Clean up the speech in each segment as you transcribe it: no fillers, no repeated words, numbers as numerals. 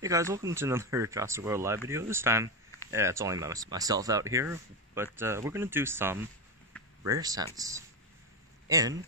Hey guys, welcome to another Jurassic World Alive video. This time, it's only myself out here, but we're gonna do some rare scents in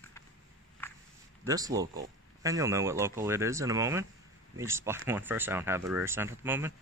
this local. And you'll know what local it is in a moment. Let me just buy one first. I don't have a rare scent at the moment.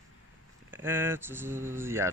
It's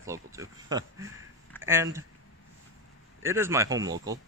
local too. And it is my home local.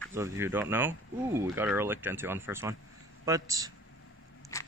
For those of you who don't know. Ooh, we got a Relic Gen 2 on the first one. But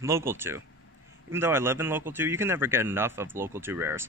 local 2. Even though I live in local 2, you can never get enough of local 2 rares.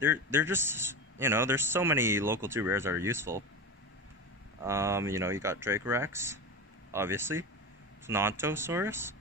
They're just, there's so many local 2 rares that are useful. You got Dracorex, obviously. Tenontosaurus.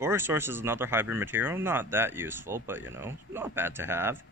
Gorosaurus is another hybrid material, not that useful, but not bad to have.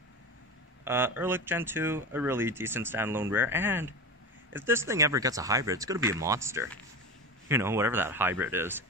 Relic Gen 2, a really decent standalone rare, and if this thing ever gets a hybrid, it's gonna be a monster. Whatever that hybrid is.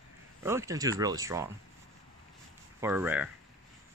Relic Gen 2 is really strong for a rare.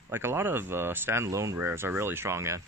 Like, a lot of standalone rares are really strong, and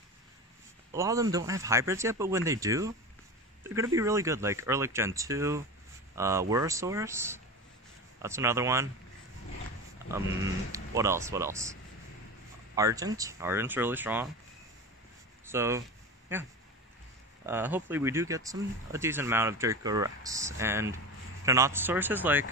a lot of them don't have hybrids yet, but when they do, they're gonna be really good. Like Relic Gen 2, Wurosaurus, that's another one. What else? Argent's really strong. So, yeah. Hopefully we do get a decent amount of Dracorex, and Tenontosaurus is like...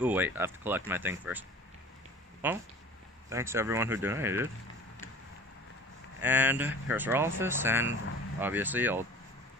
Ooh, wait, I have to collect my thing first. Well, thanks to everyone who donated. And here's our office, and obviously I'll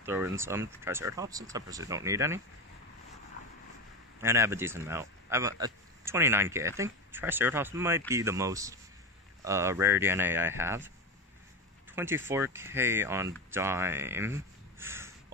throw in some Triceratops since I personally don't need any. And I have a decent amount. I have a 29k. I think Triceratops might be the most rare DNA I have. 24k on Dime.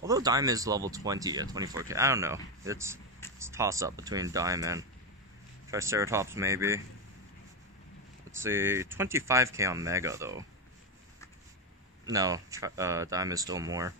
Although Dime is level 20 at 24k, I don't know. It's toss up between Dime and Triceratops maybe. Let's see, 25k on Mega though. No, Dime is still more.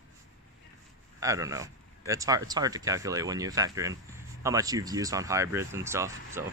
I don't know. It's hard to calculate when you factor in how much you've used on hybrids and stuff. So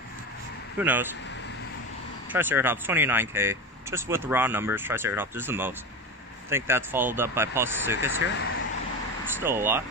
who knows? Triceratops 29k. Just with raw numbers, Triceratops is the most. I think that's followed up by Pulsasuchus here. Still a lot.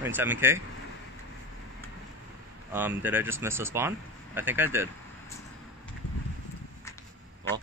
27k. Did I just miss a spawn? I think I did. Well,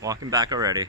walking back already.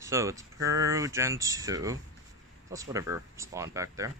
So it's per Gen 2, plus whatever spawned back there.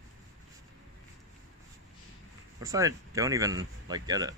What if I don't even, get it?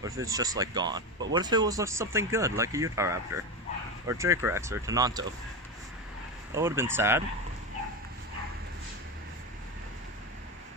What if it's just, gone? But what if it was something good, like a Utahraptor, or Dracorex, or Tenonto? That would have been sad.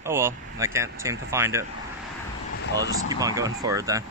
Oh well, I can't seem to find it. I'll just keep on going forward then.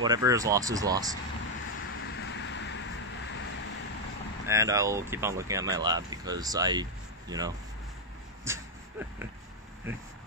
Whatever is lost is lost. And I'll keep on looking at my lab because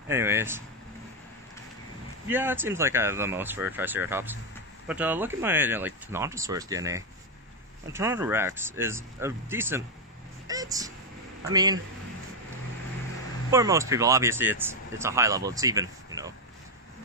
Anyways. Yeah, it seems like I have the most for Triceratops. But look at my, Tenontosaurus DNA. And Tenontorex is a decent... for most people, obviously it's a high level. It's even,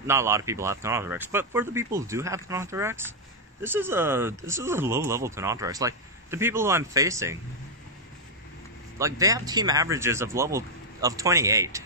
not a lot of people have Tenontorex. But for the people who do have Tenontorex, this is a low level Tenontorex. Like, the people who I'm facing, they have team averages of 28.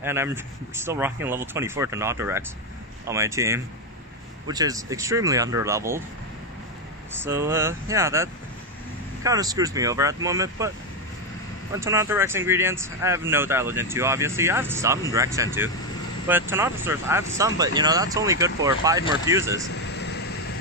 And I'm still rocking level 24 Tenontorex on my team, which is extremely under-leveled. So, yeah, that kind of screws me over at the moment, but on Tenontorex ingredients, I have no Dialogent 2, obviously. I have some Rex Gen 2, but Tenontosaurus, I have some, but, that's only good for 5 more fuses.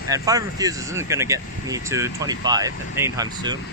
And 5 more fuses isn't going to get me to 25 anytime soon,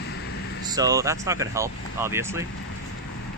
so that's not going to help, obviously.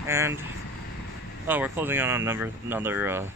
And... oh, we're closing on another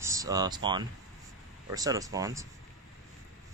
spawn, or set of spawns.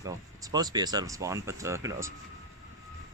Well, it's supposed to be a set of spawn, but who knows?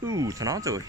Ooh, Tenonto.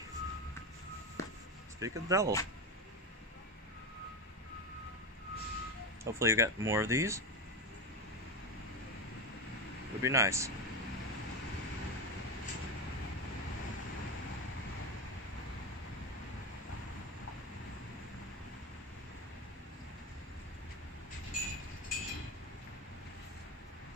Speak of the devil. Hopefully you get more of these. Would be nice.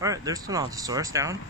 Alright, there's Tenontosaurus down.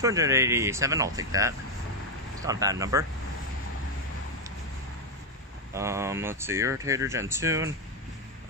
287, I'll take that. It's not a bad number. Let's see, Irritator Gen 2.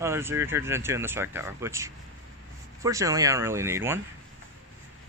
Oh, there's Irritator Gen 2 in the Strike Tower, which, fortunately, I don't really need one.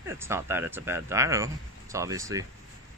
It's not that it's a bad dino. It's obviously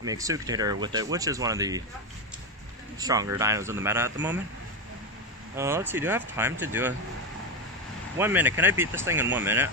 make Sucutator with it, which is one of the stronger dinos in the meta at the moment. Let's see, do I have time to do it? 1 minute. Can I beat this thing in 1 minute?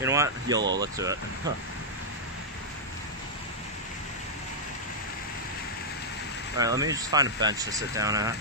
You know what? YOLO, let's do it. Alright, let me just find a bench to sit down at.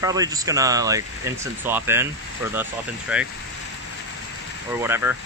Probably just gonna, like, instant swap in for the swap in strike. Or whatever.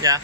Yeah.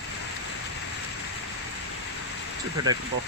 Too predictable.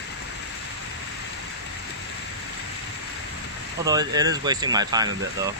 Although it is wasting my time a bit though.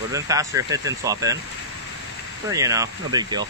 Would have been faster if it didn't swap in. But you know, no big deal.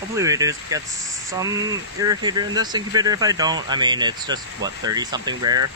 Hopefully we do get some Irritator in this incubator. If I don't, I mean, it's just, what, 30 something rare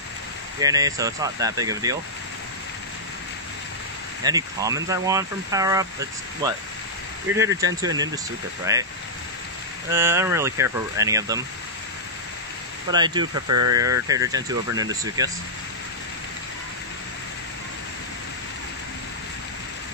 DNA, so it's not that big of a deal. Any commons I want from power up? It's, what, Irritator Gen 2 and Ninja right? I don't really care for any of them. But I do prefer Irritator Gen 2 over Ninja.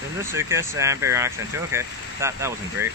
And Baryonyx Gen 2, okay. That wasn't great.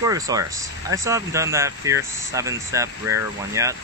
Gorgosaurus. I still haven't done that Fierce 7-step rare one yet.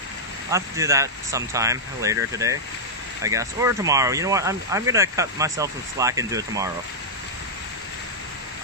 I'll have to do that sometime later today, I guess. Or tomorrow. You know what? I'm gonna cut myself some slack and do it tomorrow.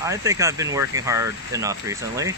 I think I've been working hard enough recently.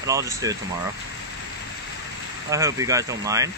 But I'll just do it tomorrow. I hope you guys don't mind.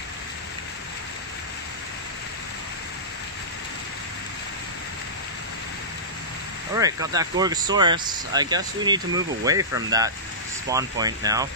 Alright, got that Gorgosaurus. I guess we need to move away from that spawn point now.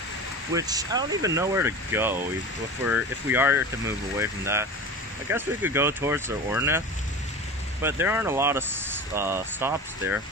Which, I don't even know where to go if we are to move away from that. I guess we could go towards the Ornith. But there aren't a lot of stops there.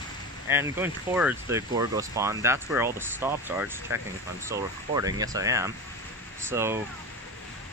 And going towards the Gorgo spawn, that's where all the stops are. Just checking if I'm still recording. Yes, I am. So,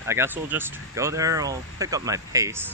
I guess we'll just go there. I'll pick up my pace.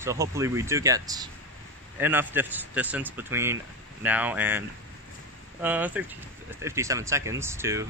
So hopefully we do get enough distance between now and 57 seconds to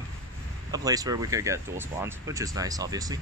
a place where we could get dual spawns, which is nice, obviously.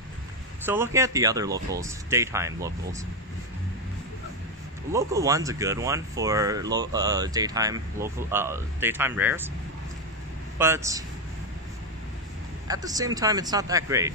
So looking at the other locals, daytime locals. Local 1's a good one for daytime rares, but at the same time, it's not that great.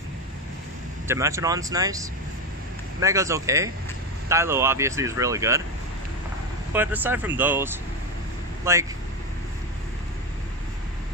Dimetrodon's nice. Mega's okay. Dilo obviously is really good. But aside from those, like,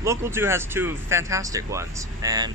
Local 2 has 2 fantastic ones, and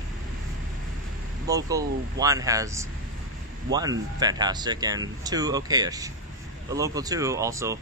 Local 1 has 1 fantastic and 2 okayish. But Local 2 also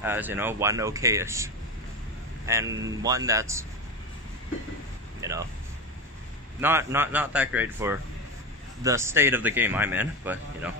has, you know, 1 okayish. And 1 that's, you know, not that great for the state of the game I'm in, but, you know,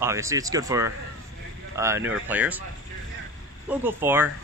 obviously it's good for newer players. Local 4,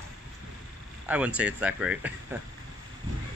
I wouldn't say it's that great.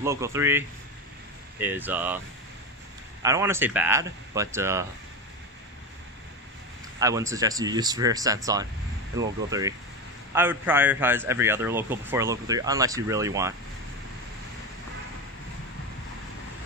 Local 3 is, I don't want to say bad, but I wouldn't suggest you use rare SCENTS on in Local 3. I would prioritize every other local before Local 3, unless you really want.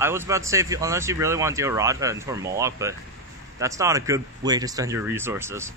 I was about to say, unless you really want Diaraja and Tormoloch, but that's not a good way to spend your resources.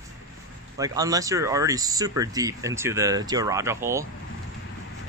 Like, unless you're already super deep into the Diaraja hole,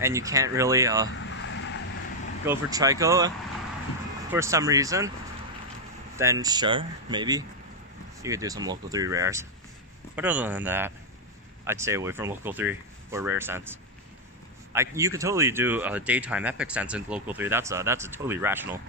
and you can't really go for Trico for some reason, then sure, maybe you could do some Local 3 rares. But other than that, I'd stay away from Local 3 for rare SCENTS. You could totally do a daytime epic SCENTS in Local 3. That's a totally rational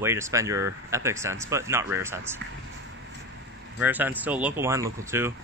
way to spend your epic SCENTS, but not rare SCENTS. Rare SCENTS still Local 1, Local 2.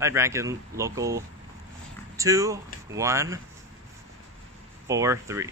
I'd rank in Local 2, 1, 4, 3.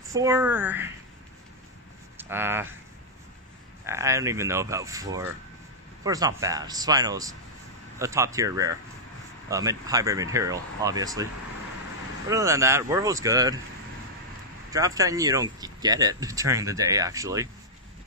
4, I don't even know about 4. 4's not bad. Spino's a top tier rare. Hybrid material, obviously. But other than that, Warho's good. Draft Titan, you don't get it during the day, actually,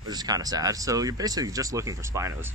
which is kind of sad. So you're basically just looking for Spinos,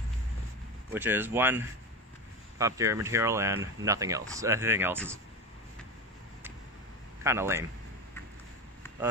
which is 1 top tier material and nothing else. Everything else is kind of lame.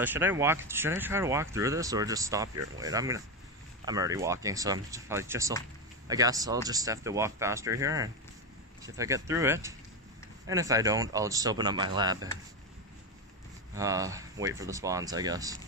Should I try to walk through this or just stop here and wait? I'm already walking, so I guess I'll just have to walk faster here and see if I get through it. And if I don't, I'll just open up my lab and wait for the spawns, I guess.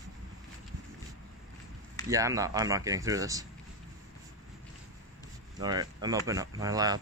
Yeah, I'm not getting through this. Alright, I'm opening up my lab.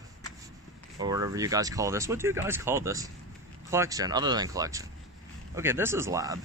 Or whatever you guys call this. What do you guys call this? Collection, other than collection. Okay, this is lab.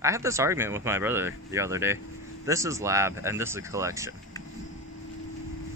I had this argument with my brother the other day. This is lab, and this is collection.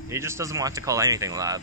He just doesn't want to call anything lab.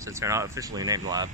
Since they're not officially named lab.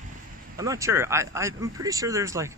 I'm not sure. I'm pretty sure there's like...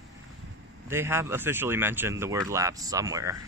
They have officially mentioned the word lab somewhere.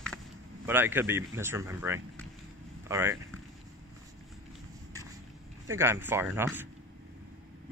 But I could be misremembering. Alright. I think I'm far enough.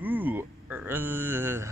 Ooh. The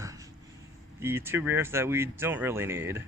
two rares that we don't really need.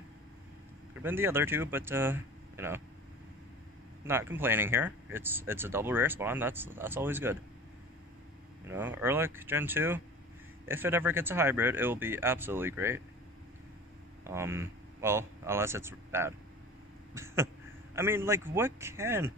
Could have been the other two, but you know. Not complaining here. It's a double rare spawn, that's always good. You know, Ehrlich Gen 2. If it ever gets a hybrid, it will be absolutely great. Well, unless it's bad. I mean, like, what can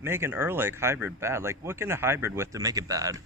make an Ehrlich hybrid bad? Like, what can a hybrid with to make it bad?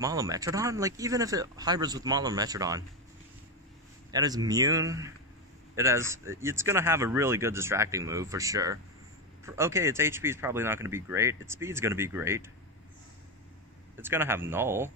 Monometrodon? Like, even if it hybrids with Monometrodon, it is immune. It's gonna have a really good distracting move for sure. Okay, its HP is probably not gonna be great. Its speed's gonna be great. It's gonna have null.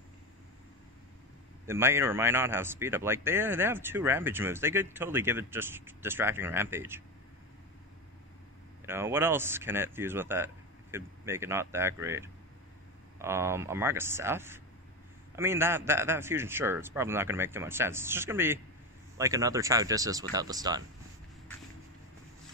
It might or might not have speed up. Like, they have two rampage moves. They could totally give it just distracting rampage. You know, what else can it fuse with that could make it not that great? Amarga Seth? I mean, that fusion, sure, it's probably not going to make too much sense. It's just going to be like another Chowdissus without the stun.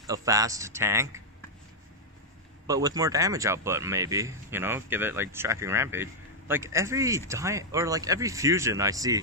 A fast tank, but with more damage output, maybe. You know, give it like distracting rampage. Like every fusion I see,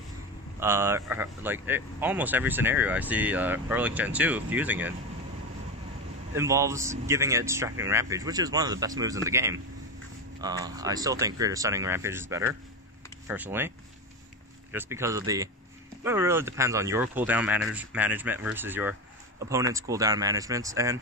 almost every scenario I see Ehrlich Gen 2 fusing it involves giving it distracting rampage, which is one of the best moves in the game. I still think greater stunning rampage is better, personally, just because of the. Well, it really depends on your cooldown management versus your opponent's cooldown managements, and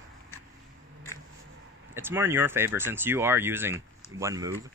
it's more in your favor since you are using one move.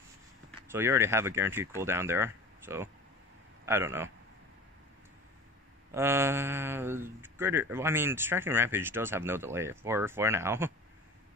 So you already have a guaranteed cooldown there, so I don't know. I mean, distracting rampage does have no delay for now,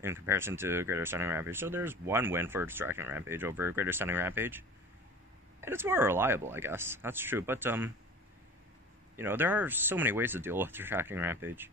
in comparison to greater stunning rampage. So there's one win for distracting rampage over greater stunning rampage, and it's more reliable, I guess. That's true, but you know, there are so many ways to deal with distracting rampage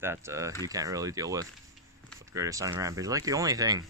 that you can't really deal with greater stunning rampage. Like, the only thing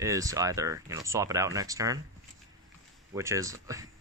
is either, you know, swap it out next turn, which is,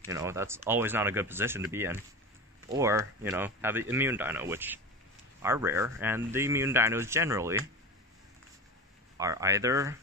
you know, that's always not a good position to be in, or, you know, have the immune dino, which are rare, and the immune dinos generally are either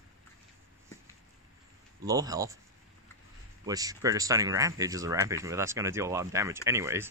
low health, which greater stunning rampage is a rampage move that's going to deal a lot of damage anyways,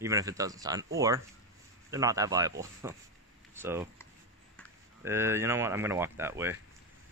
even if it doesn't stun, or they're not that viable. So, you know what, I'm going to walk that way.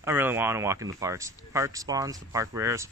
I really want to walk in the parks. Park spawns, the park rares,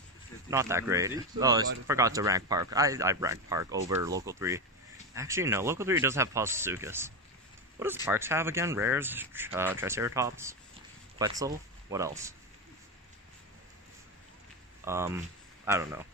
not that great. Oh, I forgot to rank park. I ranked park over local 3. Actually, no, local 3 does have Posucus. What does parks have again? Rares, Triceratops, Quetzal, what else? I don't know.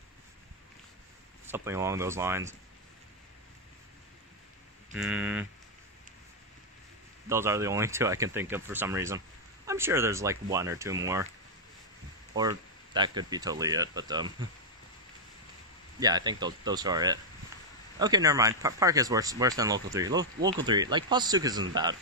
Something along those lines. Those are the only two I can think of for some reason. I'm sure there's like one or two more. Or that could be totally it, but yeah, I think those are it. Okay, never mind. Park is worse than local 3. Local 3, like, Posucus isn't bad.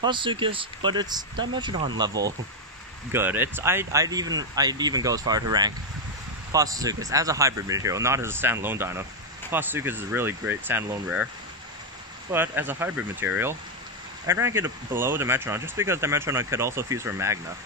Posucus, but it's Dimetrodon level good. I'd even go as far to rank Posucus as a hybrid material, not as a standalone dino. Posucus is a really great standalone rare, but as a hybrid material, I'd rank it below Dimetrodon just because Dimetrodon could also fuse for Magna.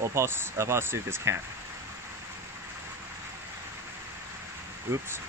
Well, Posucus can't. Oops.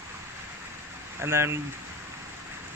And then,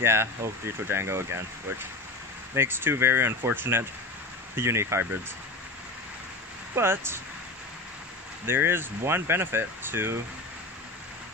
yeah, Future Django again, which makes two very unfortunate unique hybrids. But there is one benefit to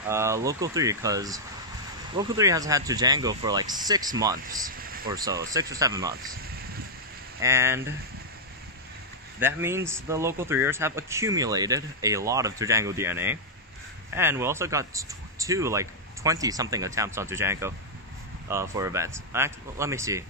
Local 3, because Local 3 has had to Django for like 6 months or so, 6 or 7 months. And that means the local 3ers have accumulated a lot of Django DNA. And we also got 20-something attempts on Django for events. Actually, let me see.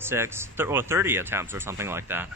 30 attempts or something like that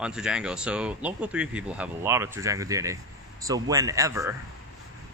on Django. So local 3 people have a lot of Django DNA. So whenever,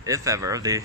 if ever, they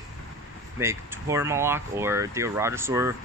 make Tormalok or Theorodosaur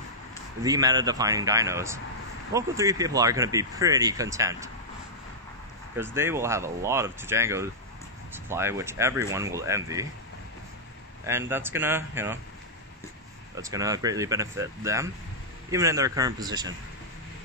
the meta-defining dinos, local 3 people are going to be pretty content. Because they will have a lot of Django supply, which everyone will envy. And that's gonna, that's gonna greatly benefit them, even in their current position.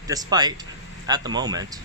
Despite, at the moment,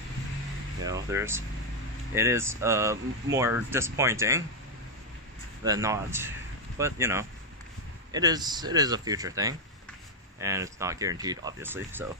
it is more disappointing than not. But, it is a future thing. And it's not guaranteed, obviously, so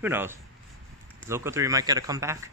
who knows? Local 3 might get a comeback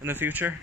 in the future,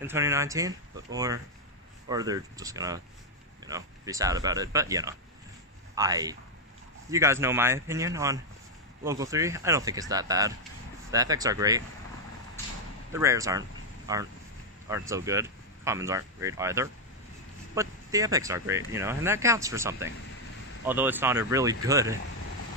in 2019, or they're just gonna, be sad about it. But, you guys know my opinion on local 3. I don't think it's that bad. The epics are great. The rares aren't so good. Commons aren't great either. But the epics are great, and that counts for something. Although it's not a really good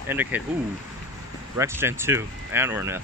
indicator. Ooh, Rex Gen 2 and Ornith.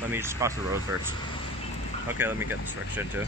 Let me just cross the road first. Okay, let me get this Rex Gen 2.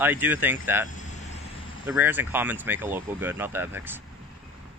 I do think that the rares and commons make a local good, not the epics.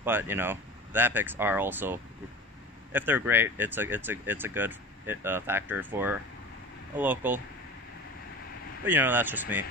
But the epics are also, if they're great, it's a good factor for a local. But that's just me.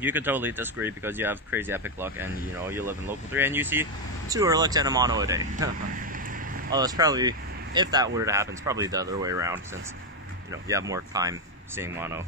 You could totally disagree because you have crazy epic luck and you live in local 3 and you see 2 Urlix and a mono a day. Although it's probably, if that were to happen, it's probably the other way around, since you have more time seeing mono.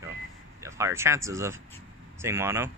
You have higher chances of seeing mono.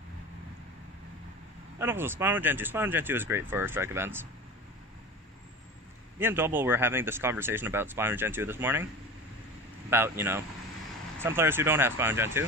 And also Spino Gen 2. Spino Gen 2 is great for strike events. Me and Double were having this conversation about Spino Gen 2 this morning. About, some players who don't have Spino Gen 2.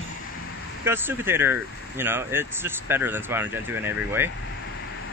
Because Sucutator, it's just better than Spino Gen 2 in every way.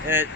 It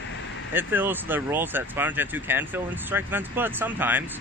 fills the roles that Spino Gen 2 can fill in strike events, but sometimes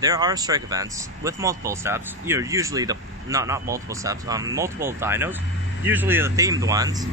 there are strike events with multiple steps. Usually not multiple steps, multiple dinos. Usually the themed ones,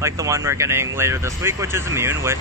like the one we're getting later this week, which is Immune, which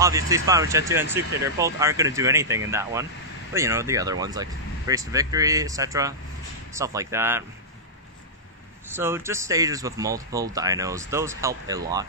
obviously Spino Gen 2 and Sucutator both aren't going to do anything in that one. But the other ones like Race to Victory, etc., stuff like that. So just stages with multiple dinos, those help a lot.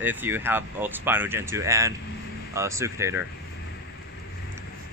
If you have both Spino Gen 2 and Sucutator.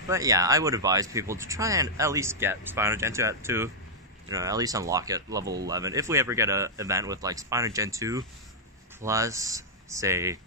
But yeah, I would advise people to try and at least get Spino Gen 2 at 2. At least unlock it level 11. If we ever get an event with like Spino Gen 2 plus, say,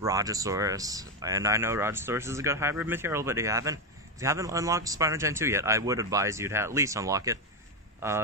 Rajasaurus, and I know Rajasaurus is a good hybrid material, but if you haven't unlocked Spino Gen 2 yet, I would advise you to at least unlock it,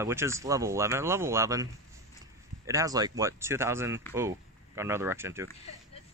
which is level 11. At level 11, it has like, what, 2,000, oh, got another Rex Gen 2,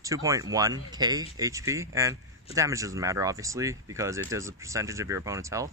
2.1k HP, and the damage doesn't matter, obviously, because it does a percentage of your opponent's health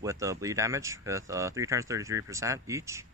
with bleed damage, with 3 turns, 33% each.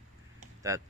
That,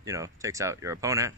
takes out your opponent,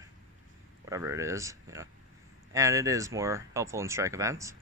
whatever it is, And it is more helpful in strike events,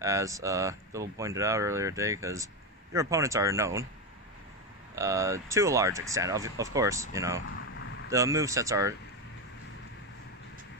as Bill pointed out earlier today, because your opponents are known to a large extent. Of course, the movesets are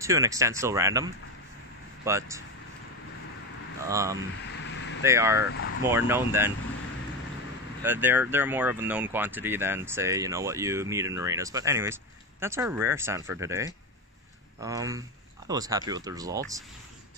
to an extent still random, but they are more known than they're more of a known quantity than, say, what you meet in arenas. But anyways, that's our rare scent for today. I was happy with the results.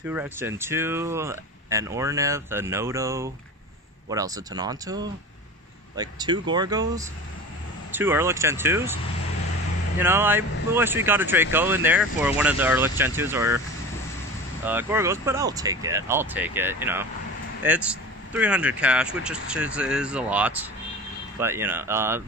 2 Rex Gen 2, an Ornith, a Nodo, what else, a Tenonto? Like 2 Gorgos, 2 Urlix Gen 2s. I wish we got a Draco in there for one of the Urlix Gen 2s or Gorgos, but I'll take it. It's 300 cash, which is a lot. But,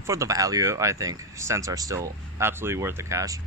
for the value, I think scents are still absolutely worth the cash.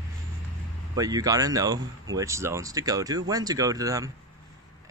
But you gotta know which zones to go to, when to go to them,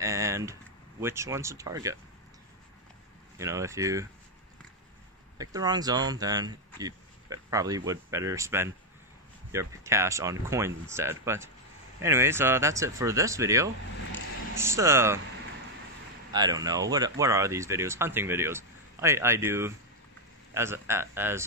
and which ones to target. If you pick the wrong zone, then you probably would better spend your cash on coins instead. But Anyways, that's it for this video. Just, I don't know, what are these videos? Hunting videos. I do, as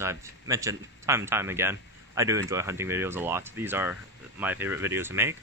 I've mentioned time and time again, I do enjoy hunting videos a lot. These are my favorite videos to make.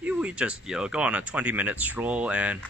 We just, go on a 20-minute stroll and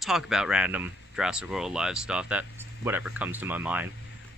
talk about random Jurassic World Alive stuff, that whatever comes to my mind,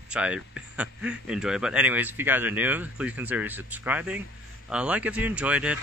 which I enjoy. But anyways, if you guys are new, please consider subscribing. Like if you enjoyed it.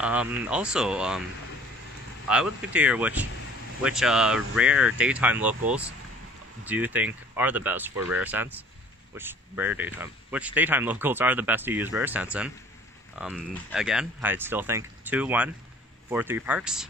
Also, I would like to hear which rare daytime locals do you think are the best for rare scents? Which daytime locals are the best to use rare scents in? Again, I still think 2, 1, 4, 3 parks.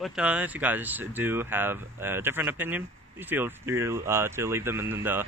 But if you guys do have a different opinion, please feel free to leave them in the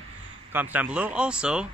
comments down below. Also,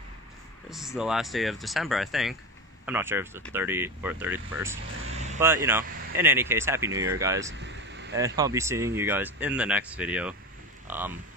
this is the last day of December, I think. I'm not sure if it's the 30th or 31st. But, in any case, Happy New Year, guys. And I'll be seeing you guys in the next video.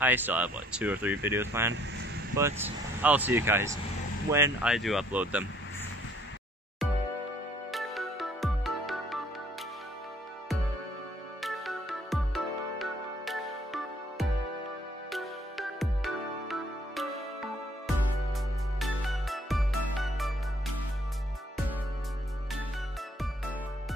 I still have, 2 or 3 videos planned. But I'll see you guys when I do upload them.